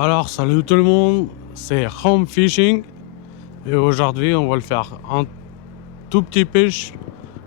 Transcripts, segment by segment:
Alors salut tout le monde, c'est Home Fishing et aujourd'hui on va le faire en tout petit pêche,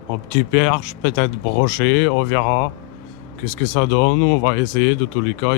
en petit perche, peut-être broché, on verra qu'est-ce que ça donne. On va essayer. De tous les cas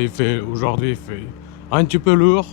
aujourd'hui il fait un petit peu lourd,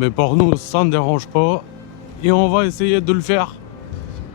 mais pour nous ça ne dérange pas et on va essayer de le faire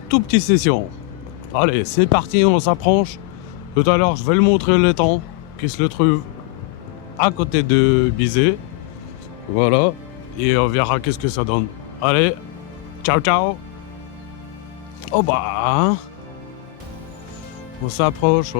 tout petit session. Allez, c'est parti, on s'approche. Tout à l'heure je vais le montrer le temps qui se le trouve à côté de Bizet. Voilà, et on verra qu'est-ce que ça donne. Allez, ciao ciao. Oh bah, on s'approche,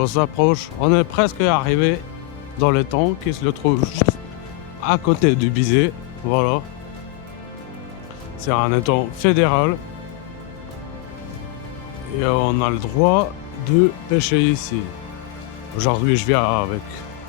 on est presque arrivé dans le temps qui se le trouve juste à côté du Bizet. Voilà, c'est un étang fédéral et on a le droit de pêcher ici. Aujourd'hui je viens avec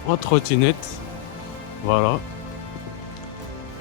ma trottinette, voilà.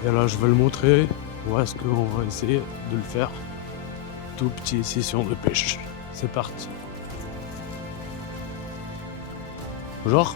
Et là je vais le montrer où est-ce qu'on va essayer de le faire. Tout petit session de pêche. C'est parti. Bonjour.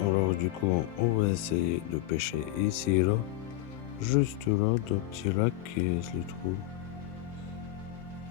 Alors du coup on va essayer de pêcher ici là. Juste là, d'un petit lac qui se le trouve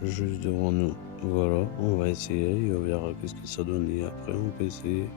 juste devant nous. Voilà, on va essayer et on verra qu'est-ce que ça donne. Et après on peut essayer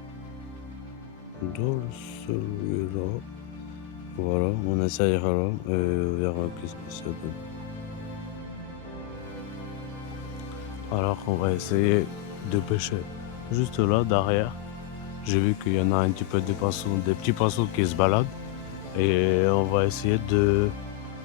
dans celui-là. Voilà, on essayera là et on verra qu'est-ce que ça donne. Alors on va essayer de pêcher juste là derrière. J'ai vu qu'il y en a un petit peu des petits poissons qui se baladent. Et on va essayer de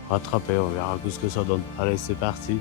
rattraper, on verra ce que ça donne. Allez, c'est parti.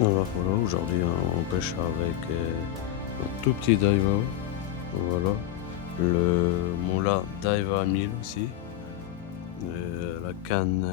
Alors voilà, aujourd'hui on pêche avec un tout petit Daiwa. Voilà, le moulin Daiwa 1000 aussi. La canne,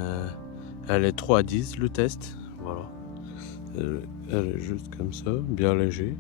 elle est 3,10 le test. Voilà, elle est juste comme ça, bien léger,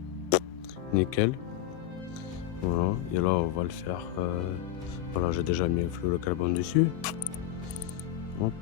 nickel. Voilà, et là on va le faire. Voilà, j'ai déjà mis le fluorocarbone dessus. Hop,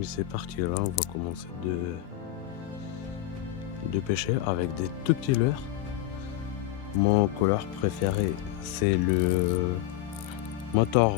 et c'est parti. Là, on va commencer de pêcher avec des tout petits leurres. Mon couleur préféré, c'est le moteur,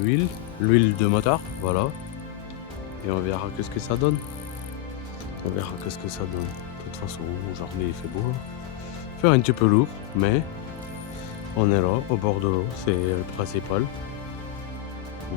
l'huile de moteur. Voilà, et on verra qu'est-ce que ça donne. On verra qu'est-ce que ça donne. De toute façon, aujourd'hui il fait beau. Il fait un petit peu lourd, mais on est là, au bord de l'eau, c'est le principal.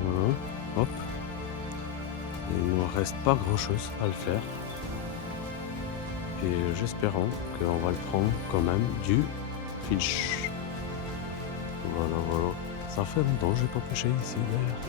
Voilà, hop. Il ne reste pas grand chose à le faire. Et j'espérons qu'on va le prendre quand même du fish. Voilà, voilà. Ça fait longtemps que j'ai pas pêché ici d'ailleurs.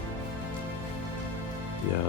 Il y a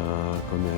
combien?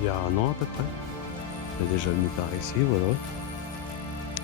Il y a un an à peu près. J'ai déjà venu par ici,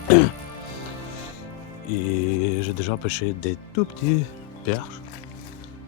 voilà. Et j'ai déjà pêché des tout petits perches.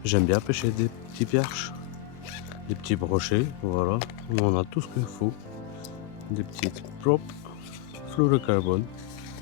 J'aime bien pêcher des petits perches, des petits brochets, voilà. On a tout ce qu'il faut. Des petites props, fluorocarbone,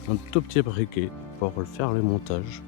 un tout petit briquet pour faire les montages.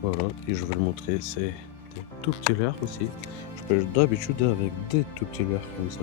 Voilà, et je vais le montrer, c'est des tout petits leurres aussi. Je pêche d'habitude avec des tout petits leurres comme ça.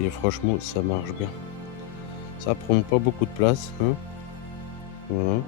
Et franchement, ça marche bien. Ça prend pas beaucoup de place, hein. Voilà.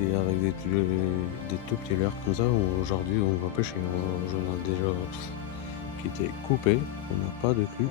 Et avec des tout petits leurres comme ça, aujourd'hui on va pêcher. J'en ai déjà qui était coupé, on n'a pas de cul.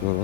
Voilà,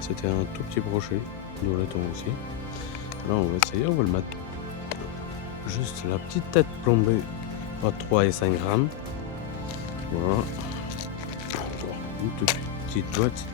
c'était un tout petit brochet, nous l'attend aussi. Là on va essayer, on va le mettre juste la petite tête plombée à 3 et 5 grammes. Voilà, une toute petite boîte.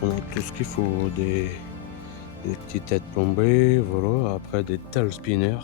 On a tout ce qu'il faut, des petites têtes plombées, voilà. Après des tail spinners,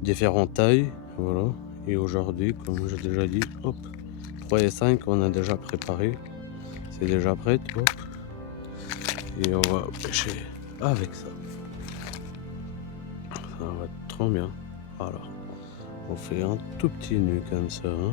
différentes tailles, voilà. Et aujourd'hui, comme j'ai déjà dit, hop, 3 et 5 on a déjà préparé, c'est déjà prêt, hop. Et on va pêcher avec ça. Ça va être trop bien. Alors, on fait un tout petit nœud comme ça. Hein.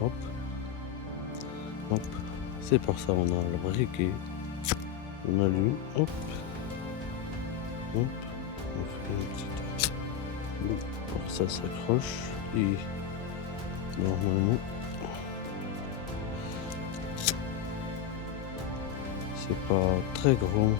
Hop. Hop. C'est pour ça on a le briquet. On allume. Hop. Hop. On fait un petit... Pour ça s'accroche. Et normalement, c'est pas très grand.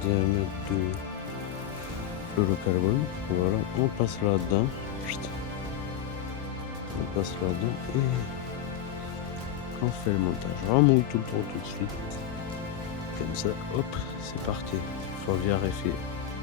Diamètre de fluorocarbone. Voilà, on passe là-dedans. On passe là-dedans et on fait le montage. On mouille tout le temps tout de suite. Comme ça, hop, c'est parti. Il faut vérifier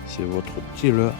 si votre petit leurre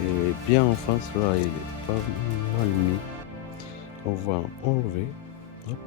il est bien en face. Là, il est pas mal mis. On va enlever. Hop.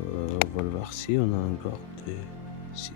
On va le voir si on a encore des... Si.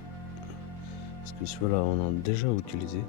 Parce que ceux-là, on a déjà utilisé.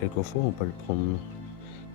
Quelquefois, on peut le prendre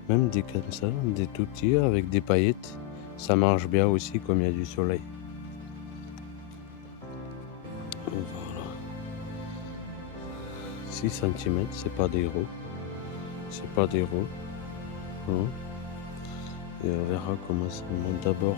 même des comme ça, des tout petits avec des paillettes. Ça marche bien aussi comme il y a du soleil. Voilà. 6 cm, c'est pas des gros. C'est pas des gros. Hein. Et on verra comment ça monte. D'abord,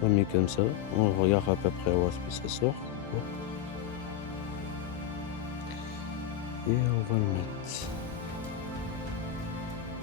on met comme ça. On regarde à peu près où est-ce que ça sort. Et on va le mettre.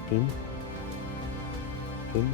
Pum. Pum.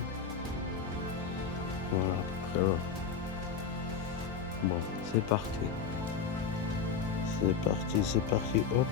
Voilà, à peu près là. Bon, c'est parti. C'est parti, c'est parti. Hop.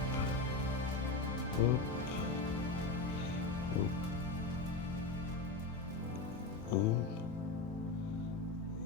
Hop. Hop. Hop.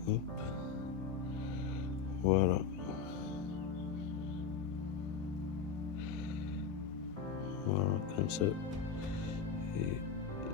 Hop. Voilà. Voilà, comme ça. Et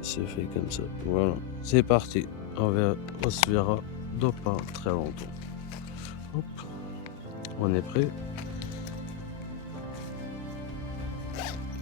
c'est fait comme ça. Voilà, c'est parti. On se verra dans pas très longtemps. Hop. On est prêt.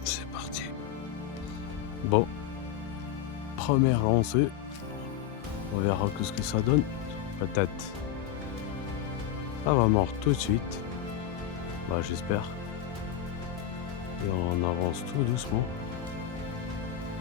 C'est parti. Bon. Première lancée. On verra ce que ça donne. Peut-être. Ça va mordre tout de suite. Bah j'espère. Et on avance tout doucement.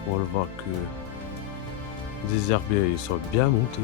On le voit que des herbiers ils sont bien montés.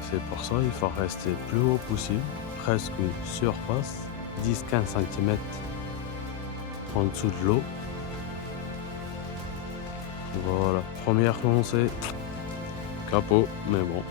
C'est pour ça qu'il faut rester plus haut possible, presque surface, 10-15 cm en dessous de l'eau. Voilà, première lancée, capot, mais bon,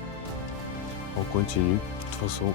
on continue. De toute façon,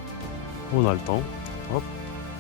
on a le temps. Hop,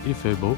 il fait beau.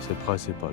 C'est principal.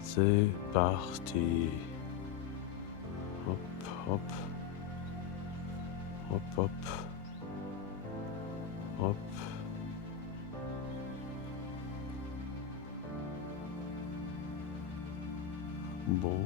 C'est parti. Hop, hop. Hop, hop. Hop. Bon.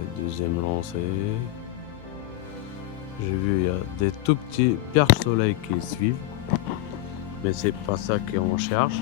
Et deuxième lancée. J'ai vu, il y a des tout petits perches-soleil qui suivent. Mais c'est pas ça qu'on cherche.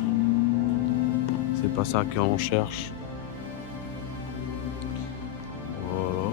C'est pas ça qu'on cherche. Voilà.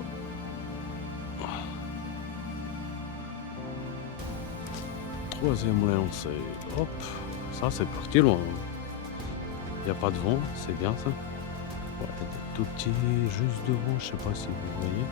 Troisième lancée. Hop. Ça, c'est parti loin. Il n'y a pas de vent, c'est bien ça. Ouais, des tout petits, juste devant, je sais pas si vous voyez.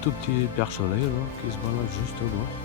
Tout petit perche-soleil là qui se balade juste au bord.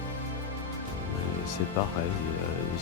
Et c'est pareil, ils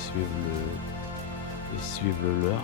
suivent le leur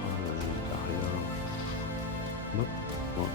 derrière. Hop, ouais.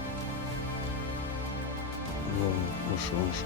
On change.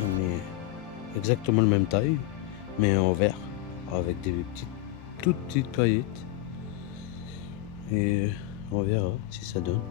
On met exactement la même taille, mais en vert, avec des toutes petites paillettes. Et on verra si ça donne.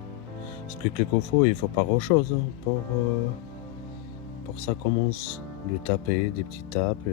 Parce que quelquefois, il faut pas grand chose hein, pour ça commence de taper, des petits tapes.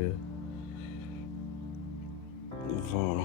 Voilà.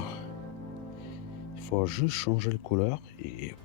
Il faut juste changer de couleur et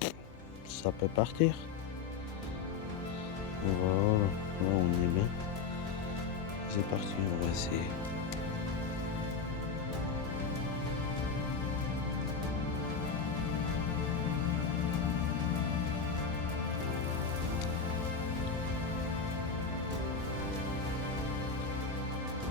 ça peut partir. Voilà, là on est bien. C'est parti, on va essayer.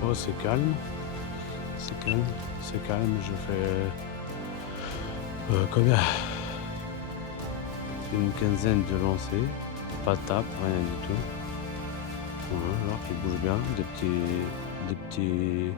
Oh, c'est calme. C'est calme. Je fais combien? Une quinzaine de lancers. Pas de tape, rien du tout. Voilà, alors qui bouge bien, des petits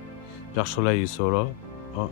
perches-soleil ils sont là. Ah.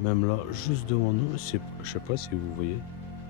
Même là, juste devant nous, je sais pas si vous voyez,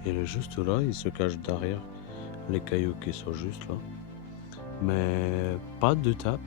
il est juste là, il se cache derrière les cailloux qui sont juste là. Mais pas de tape.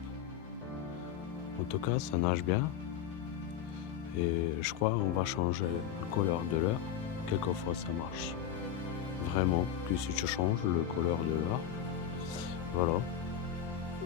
En tout cas, ça nage bien. Et je crois qu'on va changer le couleur de l'heure. Quelquefois, ça marche vraiment que si tu changes le couleur de l'heure. Voilà.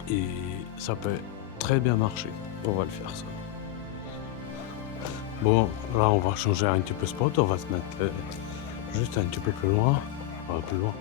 Et ça peut très bien marcher. On va le faire ça. Bon, là, on va changer un petit peu de spot. On va se mettre juste un petit peu plus loin. Enfin, plus loin.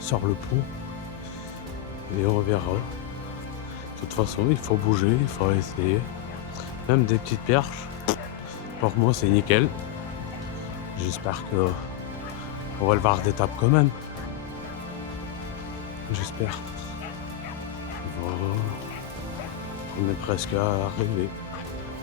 Sur le pont. Et on verra. De toute façon, il faut bouger, il faut essayer. Même des petites perches. Pour moi, c'est nickel. J'espère que on va le voir d'étape quand même. J'espère. Voilà. On est presque à arriver.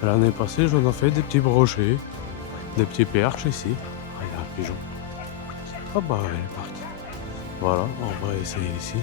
L'année passée, j'en ai fait des petits brochets, des petits perches ici. Ah, il y a un pigeon. Ah bah, il est parti. Voilà, on va essayer ici.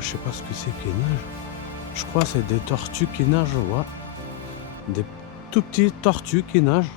Je sais pas ce que c'est qui nage. Je crois que c'est des tortues qui nagent, ouais. Des tout petites tortues qui nagent.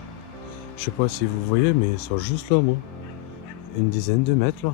Je sais pas si vous voyez, mais ils sont juste là, moi. Une dizaine de mètres, là.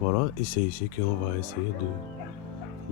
Voilà, et c'est ici qu'on va essayer de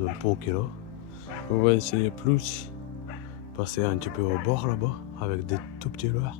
le pont qui est là. On va essayer plus passer un petit peu au bord là-bas avec des tout petits leurres.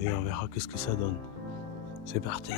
Et on verra qu'est-ce que ça donne. C'est parti.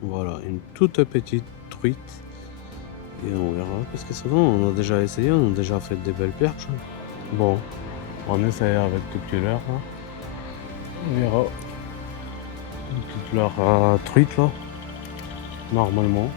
Voilà, une toute petite truite. Et on verra qu'est-ce que ça donne. On a déjà essayé, on a déjà fait des belles perches. Bon, on essaie avec tout petit leurre là. On verra. Une petite leurre truite là. Normalement.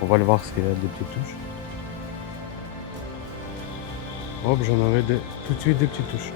On va le voir s'il y a des petites touches. Hop, j'en avais tout de suite des petites touches.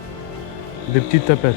Des petites tapettes.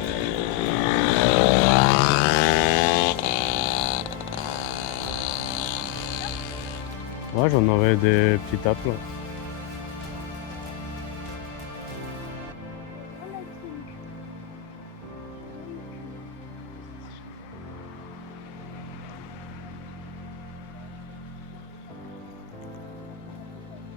Ouais, j'en avais des petits tapes là.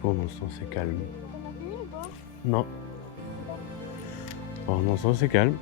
Pour l'instant, c'est calme. Non. Pour l'instant, c'est calme.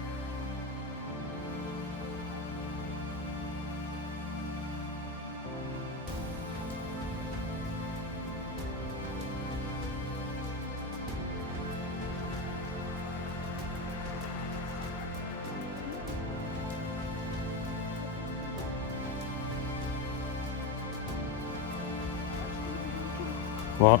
Voilà.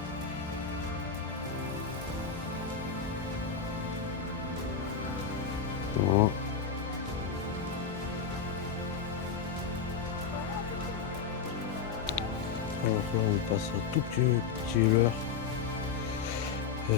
Voilà. Alors là, on passe un tout petit leurre en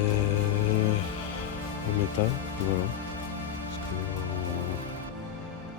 métal, voilà. Parce que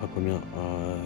à combien? À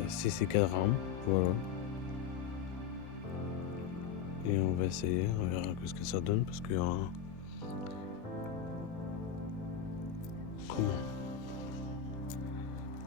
6 et 4 grammes, voilà. Et on va essayer, on verra ce que ça donne parce que comment?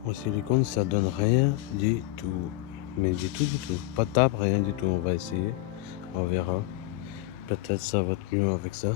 En silicone ça donne rien du tout. Mais du tout. Pas de tape, rien du tout. On va essayer. On verra. Peut-être ça va être mieux avec ça.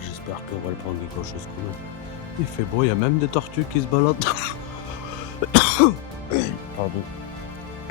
J'espère qu'on va le prendre quelque chose quand même. Il fait beau, il y a même des tortues qui se baladent. Pardon.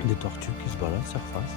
Des tortues qui se baladent surface.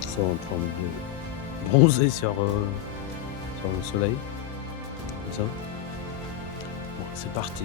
Ils sont en train de bronzer sur le soleil. Comme ça. Bon, c'est parti.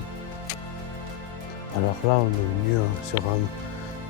Alors là, on est venu sur un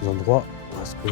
endroit parce que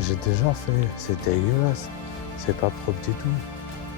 j'ai déjà fait. C'est dégueulasse. C'est pas propre du tout.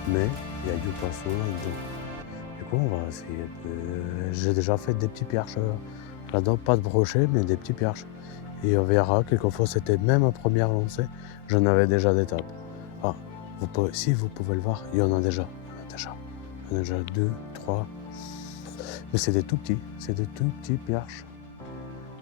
Mais il y a du poisson là-dedans. Du coup, on va essayer de. J'ai déjà fait des petits perches là-dedans, pas de brochets, mais des petits perches. Et on verra, quelquefois c'était même à première lancée, j'en avais déjà des tapes. Ah, Si vous pouvez le voir, il y en a déjà. Il y en a déjà 2, 3. Mais c'est des tout petits. C'est des tout petits perches.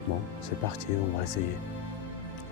Bon, c'est parti, on va essayer.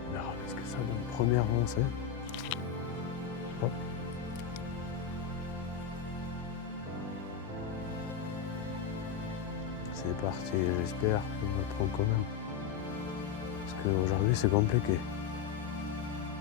On verra ce que ça donne. Première lancée. Hop. C'est parti, j'espère qu'on va prendre quand même. Parce qu'aujourd'hui c'est compliqué.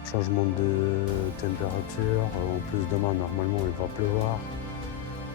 Changement de température, en plus demain normalement il va pleuvoir.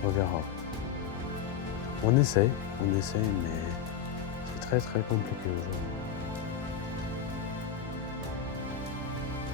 On verra. On essaye, mais c'est très très compliqué aujourd'hui.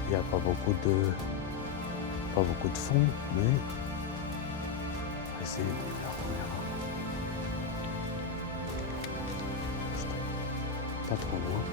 Il n'y a pas beaucoup de fond, mais on va essayer de faire, on verra. Pas trop loin.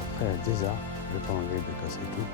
Après, il y a des arbres, je vais pas enlever de casser tout.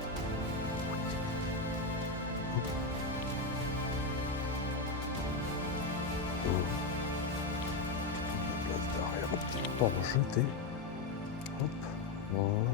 La place derrière, pour jeter. Hop, voilà.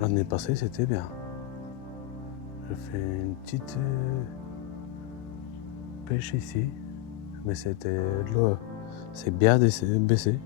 L'année passée, c'était bien. J'ai fait une petite pêche ici, mais c'était de l'eau. C'est bien baissé,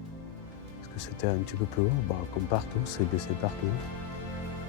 parce que c'était un petit peu plus haut. Bah, comme partout, c'est baissé partout.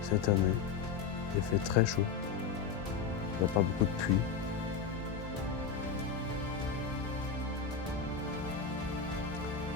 Cette année, il fait très chaud. Il n'y a pas beaucoup de pluie.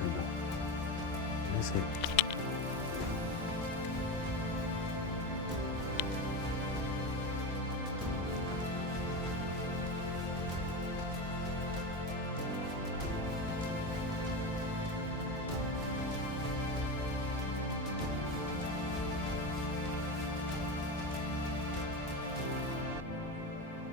Mais bon, on essaie.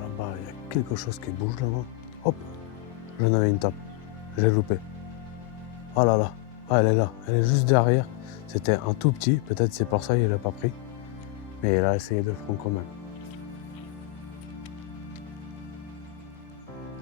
Là-bas, il y a quelque chose qui bouge là-bas. Hop, j'en avais une tape. J'ai loupé. Ah là là, ah, elle est là, elle est juste derrière. C'était un tout petit, peut-être c'est pour ça qu'il l'a pas pris. Mais il a essayé de le prendre quand même.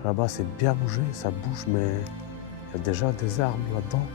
Là-bas, c'est bien bougé, ça bouge, mais il y a déjà des arbres là-dedans.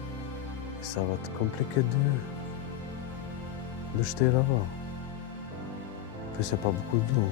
Et ça va être compliqué de jeter là-bas. En plus, il n'y a pas beaucoup d'eau.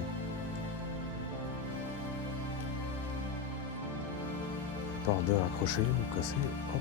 À part de l'accrocher ou casser, hop.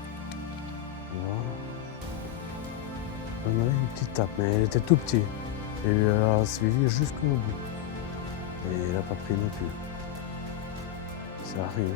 Voilà. On avait une petite tape, mais elle était tout petite. Et il a suivi jusqu'au bout. Et il n'a pas pris non plus. Ça arrive.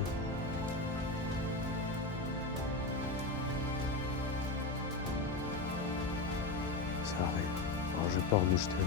Ça arrive. Alors j'ai peur de jeter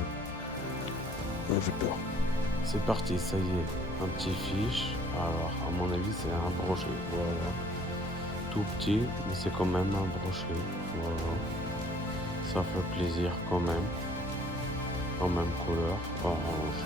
là. J'ai peur. C'est parti, ça y est. Un petit fiche. Alors, à mon avis, c'est un brochet. Voilà. Tout petit, mais c'est quand même un brochet. Voilà. Ça fait plaisir quand même. En même couleur, orange.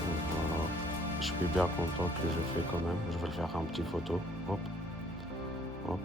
Donc, voilà. Je suis bien content que je fais quand même. Je vais le faire un petit photo. Hop. Hop.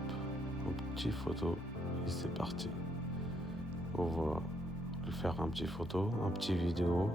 Un petit photo. Et c'est parti. On va le faire un petit photo, un petit vidéo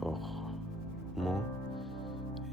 pour moi.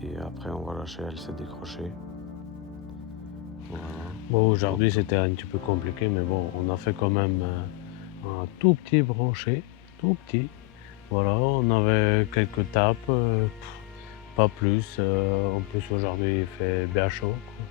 Et après, on va lâcher, elle s'est décrochée. Voilà. Bon, aujourd'hui, c'était un petit peu compliqué, mais bon, on a fait quand même un tout petit brochet, tout petit. Voilà, on avait quelques tapes, pas plus. En plus, aujourd'hui, il fait bien chaud, quoi.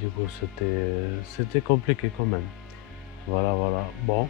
Du coup, c'était compliqué quand même. Voilà. Bon,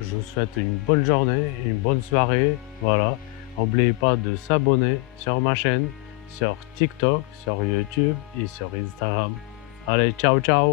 je vous souhaite une bonne journée, une bonne soirée. Voilà, n'oubliez pas de s'abonner sur ma chaîne, sur TikTok, sur YouTube et sur Instagram. Allez, ciao.